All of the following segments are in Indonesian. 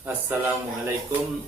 Assalamualaikum.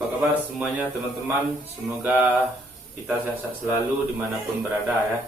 Apa kabar semuanya teman-teman? Semoga kita sehat selalu dimanapun berada ya.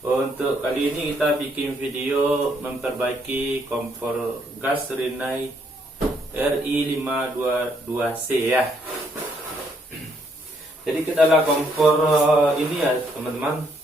Untuk kali ini kita bikin video memperbaiki kompor gas Rinnai RI522C ya. Jadi kita ada kompor ini ya teman-teman.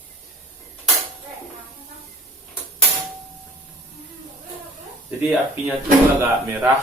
Jadi apinya tuh agak merah.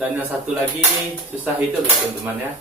Dan yang satu lagi susah itu loh teman-teman ya.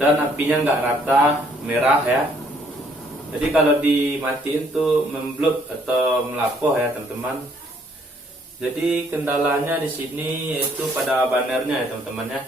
Dan apinya nggak rata, merah ya. Jadi kalau dimatiin tuh membluk atau melapoh ya teman-teman. Jadi kendalanya di sini yaitu pada banernya ya teman-teman ya.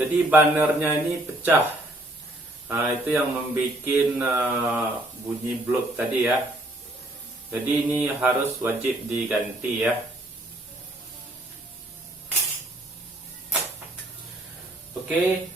Jadi banernya ini pecah. Nah, itu yang membuat bunyi blok tadi ya. Jadi ini harus wajib diganti ya. Oke,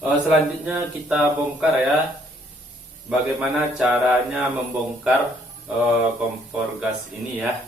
selanjutnya kita bongkar ya. Bagaimana caranya membongkar kompor gas ini ya.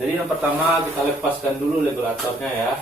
Jadi yang pertama kita lepaskan dulu regulatornya ya.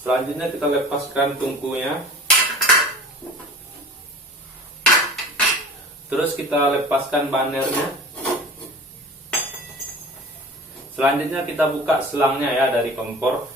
Selanjutnya kita lepaskan tungkunya. Terus kita lepaskan banernya. Selanjutnya kita buka selangnya ya dari kompor.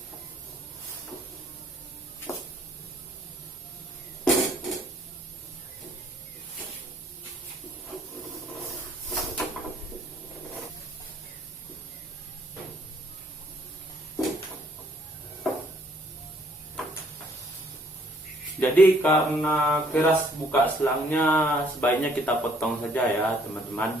Jadi karena keras buka selangnya, sebaiknya kita potong saja ya teman-teman.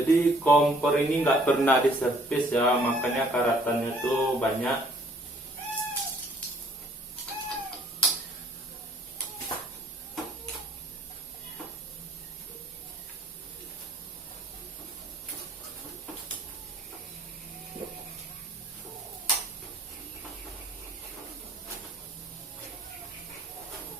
Jadi kompor ini nggak pernah diservis ya, makanya karatannya tuh banyak.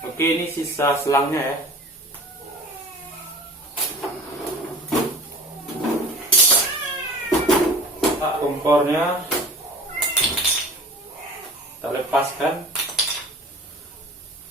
Oke, ini sisa selangnya ya. Kompornya kita lepaskan.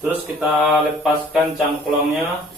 Terus kita lepaskan cangklongnya.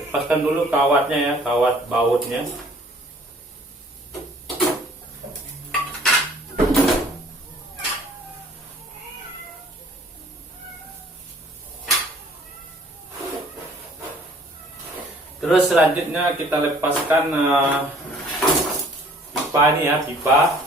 Lepaskan dulu kawatnya ya, kawat bautnya. Terus selanjutnya kita lepaskan pipa ini ya, pipa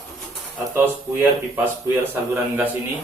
atau pipa spuyer saluran gas ini.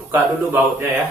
Buka dulu bautnya ya.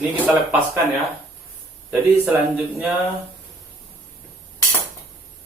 Ini kita lepaskan ya. Jadi selanjutnya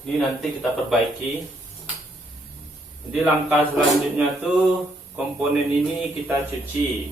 ini nanti kita perbaiki. Jadi langkah selanjutnya tuh komponen ini kita cuci.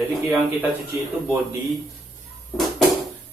Jadi yang kita cuci itu bodi,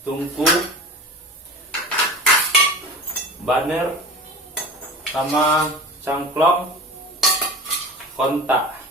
tungku, banner, sama cangklong, kontak.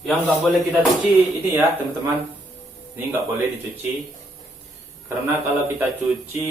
Yang nggak boleh kita cuci ini ya teman-teman, ini nggak boleh dicuci karena kalau kita cuci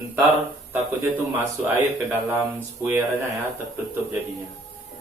ntar takutnya tuh masuk air ke dalam spuernya ya, tertutup jadinya,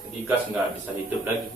jadi gas nggak bisa hidup lagi.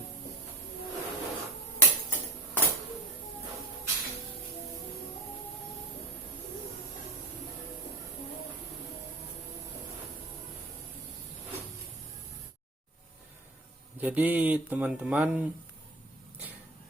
Jadi teman-teman,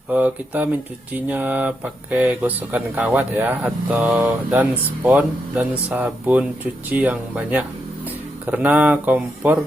kita mencucinya pakai gosokan kawat ya, dan spons dan sabun cuci yang banyak, karena kompor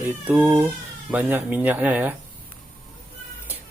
itu banyak minyaknya ya.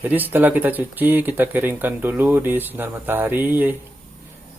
Jadi setelah kita cuci, kita keringkan dulu di sinar matahari.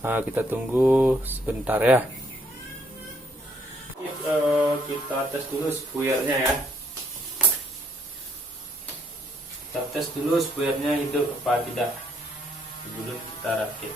Kita tunggu sebentar ya. Kita tes dulu spuernya ya. Kita tes dulu spuernya hidup apa tidak sebelum kita rakit.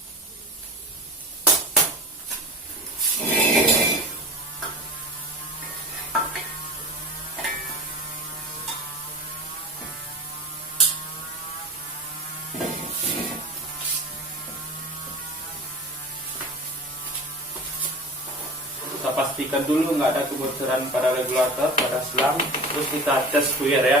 Kita pastikan dulu nggak ada kebocoran pada regulator, pada selang. Terus kita tes spuer ya.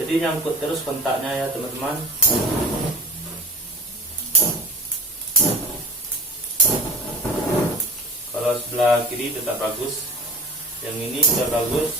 Jadi nyangkut terus kontaknya ya teman-teman. Kalau sebelah kiri tetap bagus, yang ini sudah bagus.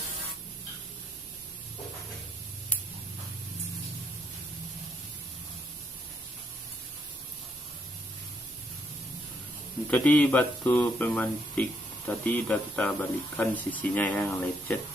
Jadi batu pemantik tadi sudah kita balikkan sisinya ya, yang lecet.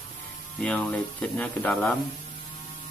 Ini yang lecetnya ke dalam,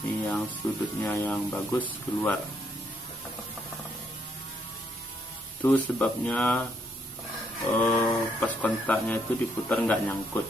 ini yang sudutnya yang bagus keluar. Itu sebabnya pas kontaknya itu diputar nggak nyangkut.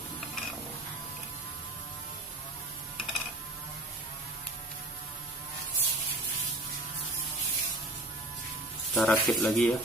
Kita rakit lagi ya.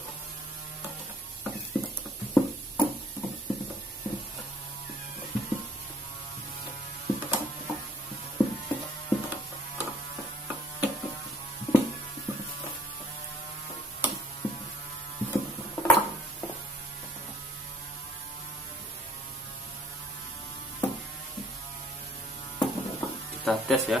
Kita tes ya.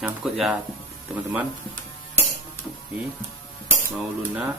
Nyangkut ya teman-teman. Ini mau lunak,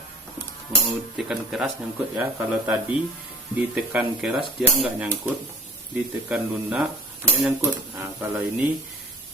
mau tekan keras nyangkut ya. Kalau tadi ditekan keras dia nggak nyangkut, ditekan lunak dia nyangkut. Nah kalau ini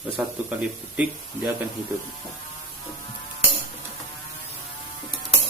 satu kali petik dia akan hidup.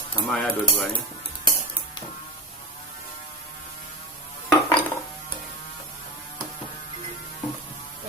Sama ya dua-duanya.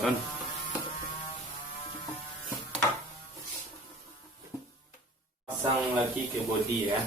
Kan pasang lagi ke bodi ya.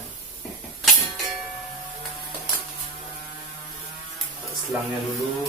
Selangnya dulu.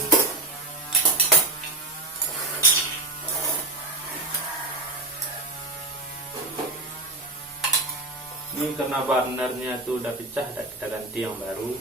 Ini karena burnernya tuh udah pecah, kita ganti yang baru.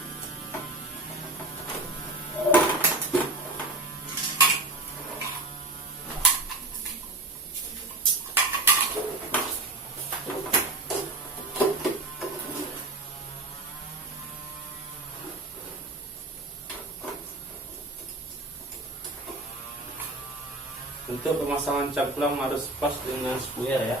Untuk pemasangan cangklang harus pas dengan square ya.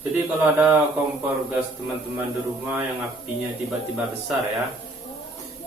Jadi kalau ada kompor gas teman-teman di rumah yang apinya tiba-tiba besar ya,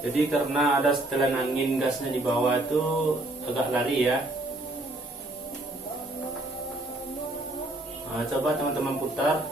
jadi karena ada setelan angin gasnya di bawah itu agak lari ya. Nah, coba teman-teman putar.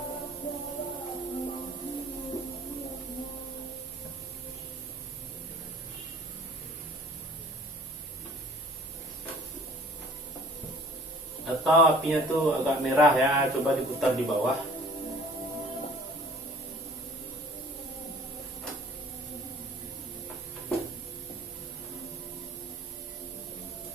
Atau apinya tuh agak merah ya, coba diputar di bawah.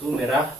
Tuh merah.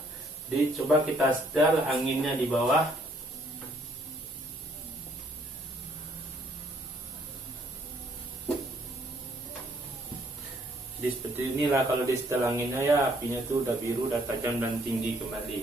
Jadi coba kita setel anginnya di bawah. Jadi seperti inilah kalau di setel anginnya ya, apinya tuh udah biru, udah tajam dan tinggi kembali.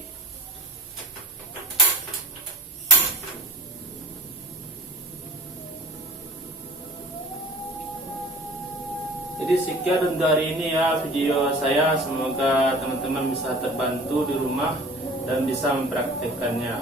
Jadi sekian untuk hari ini ya video saya, semoga teman-teman bisa terbantu di rumah dan bisa mempraktikkannya.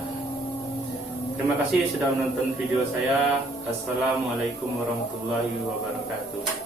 Terima kasih sudah menonton video saya. Assalamualaikum warahmatullahi wabarakatuh.